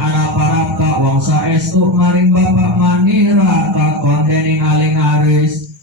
arap-arap ka wong saestu maring Bapak Manira ka kondening aling aris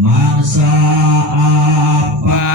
mangsa apa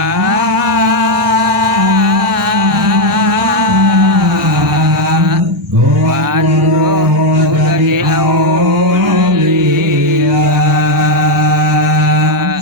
dari aulia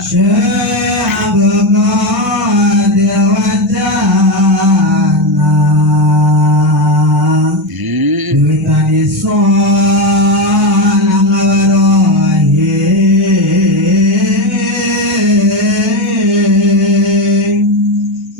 syabna dewajana duitani sonang awarohi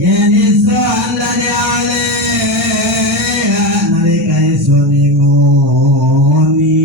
yani son dari alea narika isoni ngoni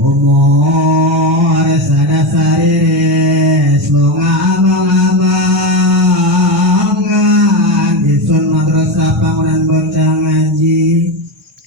umur sadasarire slunga abang-abangan isun madrasah bangunan bocah ngaji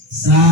sa